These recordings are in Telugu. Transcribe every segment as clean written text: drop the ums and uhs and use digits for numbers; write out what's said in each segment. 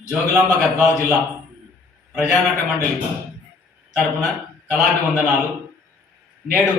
జోగులాంబ గద్వాల జిల్లా ప్రజానాట్య మండలి తరపున కళాభివందనాలు. నేడు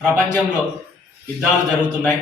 ప్రపంచంలో యుద్ధాలు జరుగుతున్నాయి.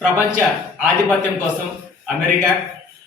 ప్రపంచ ఆధిపత్యం కోసం అమెరికా,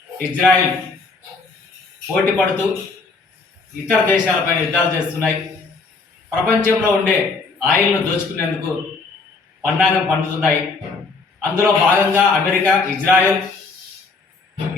ఇజ్రాయిల్ పోటీ పడుతూ ఇతర దేశాలపై యుద్ధాలు చేస్తున్నాయి. ప్రపంచంలో ఉండే ఆయిల్ను దోచుకునేందుకు పన్నాగం పండుతున్నాయి. అందులో భాగంగా అమెరికా, ఇజ్రాయెల్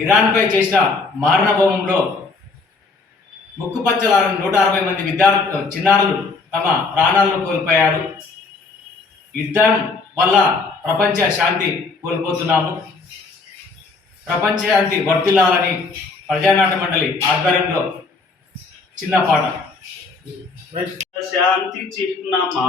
ఇరాన్పై చేసిన మారణహోమంలో ముక్కుపచ్చల 160 మంది చిన్నారులు తమ ప్రాణాలను కోల్పోయారు. యుద్ధం వల్ల ప్రపంచ శాంతి కోల్పోతున్నాము. ప్రపంచ శాంతి వర్ధిల్లాలని ప్రజానాట్య మండలి ఆధ్వర్యంలో చిన్న పాట. శాంతి చిహ్నమా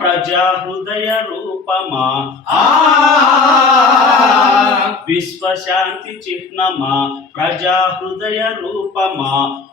ప్రజా హృదయ రూపమా విశ్వశాంతి చిహ్నమా ప్రజా హృదయ రూపమా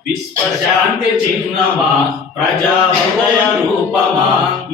విశ్వశాంతి చిహ్నమా ప్రజా హృదయ రూపమా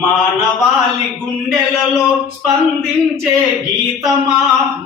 మానవాళి గుండెలలో స్పందించే గీతమా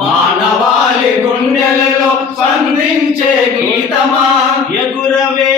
మానవాళి గుండెలలో స్పందించే గీతమా ఎగురవే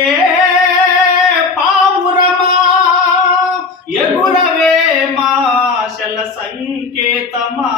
పావురమా ఎగురవే మాశల సంకేతమా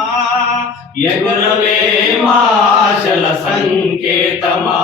ఎగురవే మాశల సంకేతమా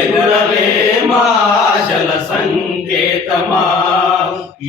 ఎగురవే మాశల సంకేతమా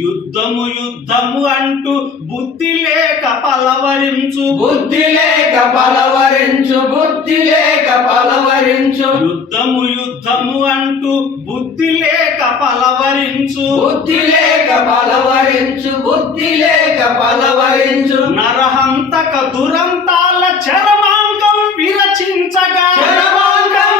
యుద్ధము యుద్ధము అంటూ బుద్ధి లేక పలవరించు బుద్ధి లేక పలవరించు బుద్ధి లేక పలవరించు యుద్ధము యుద్ధము అంటూ బుద్ధి లేక పలవరించు బుద్ధి లేక పలవరించు బుద్ధి లేక పలవరించు నరహంతక దురంతాల చరమాంగం విరచించగా చరమాంగం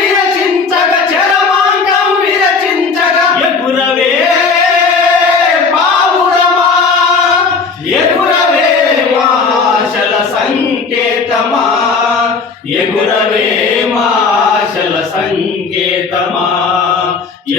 విరచించగా చరమాంగం విరచించగా ఎగురవే పావురమా ఎగురవే మాశల సంకేతమా ఎగురవే మాశల సంకేతమా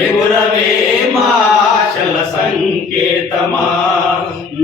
ఎగురవే మాశల సంకేతమా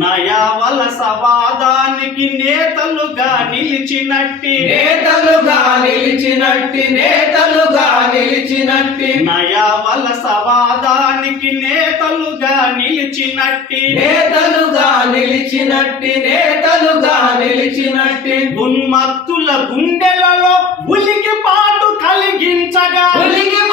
నయావల సవాదానికి నేతలుగా నిలిచినట్టి నేతలుగా నిలిచినట్టి నేతలుగా నిలిచినట్టి నయావల సవాదానికి నేతలుగా నిలిచినట్టి నేతలుగా నిలిచినట్టి నేతలుగా నిలిచినట్టి ఉన్మత్తుల గుండెలలో ఉలికి పాటు కలిగించగా ఉలికి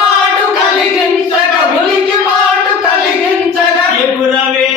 పాటు కలిగించగా ఉలికి పాటు కలిగించగా ఎగురవే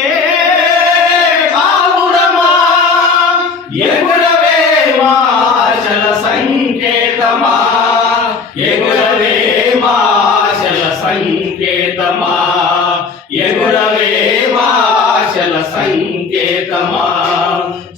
పావురమా ఎగురవే మాశల సంకేతమా ఎగురవే మాశల సంకేతమా ఎగురవే మాశల సంకేతమా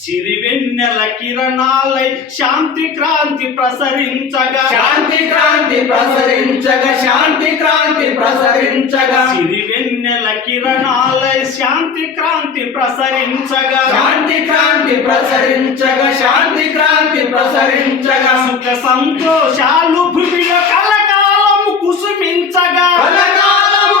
సిరివెన్నెల కిరణాలై శాంతి క్రాంతి ప్రసరించగా శాంతి క్రాంతి ప్రసరించగా శాంతి క్రాంతి ప్రసరించగా సిరివెన్నెల కిరణాలై శాంతి క్రాంతి ప్రసరించగా శాంతి క్రాంతి ప్రసరించగా శాంతి క్రాంతి ప్రసరించగా సుఖ సంతోషాలు భూమిలో కలకాలము కుసుమించగా కలకాలము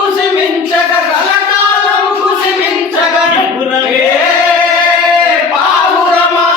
కుసుమించగా కలకాలము కుసుమించగా ఎగురవే పావురమా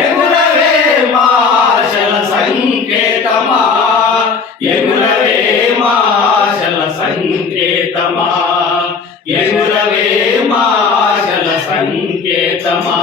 ఎగురవే మాశల సంకేతమా ఎగురవే మాశల సంకేతమా ఎగురవే మాశల సంకేతమా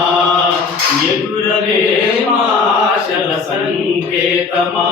ఎగురవే మాశల సంకేతమా.